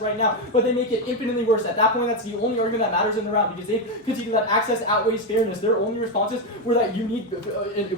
right now, but they make it infinitely worse. At that point, that's the only argument that matters in the round because they've conceded that access outweighs fairness. Their only responses were that you need,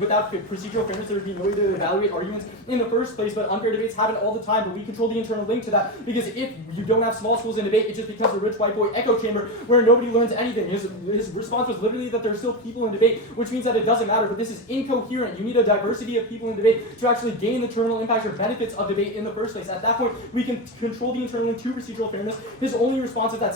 without procedural fairness, there would be no way to evaluate arguments in the first place, but unfair debates happen all the time, but we control the internal link to that because if you don't have small schools in debate, it just becomes a rich white boy echo chamber where nobody learns anything. His response was literally that there's still people in debate, which means that it doesn't matter, but this is incoherent. You need a diversity of people in debate to actually gain the terminal impacts or benefits of debate in the first place. At that point, we can control the internal link to procedural fairness. His only response is that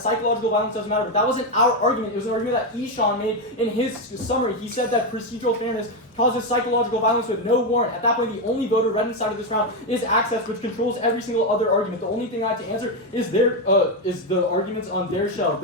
psychological violence doesn't matter, but that wasn't our argument. It was an argument that Ishan made in his summary. He said that procedural fairness causes psychological violence with no warrant. At that point, the only voter read inside of this round is access, which controls every single other argument. The only thing I have to answer is the arguments on their shelf.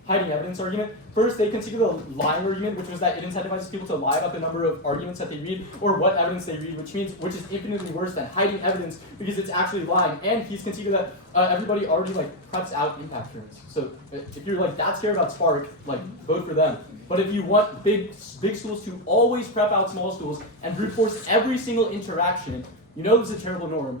Hiding evidence argument. First, they conceded the lying argument, which was that it incentivizes people to lie about the number of arguments that they read or what evidence they read, which is infinitely worse than hiding evidence because it's actually lying. And he's conceded that everybody already preps out impact terms. So if you're that scared about Spark, vote for them. But if you want big schools to always prep out small schools and brute force every single interaction, you know this is a terrible norm.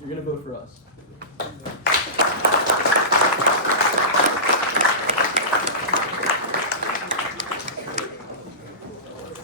You're gonna vote for us.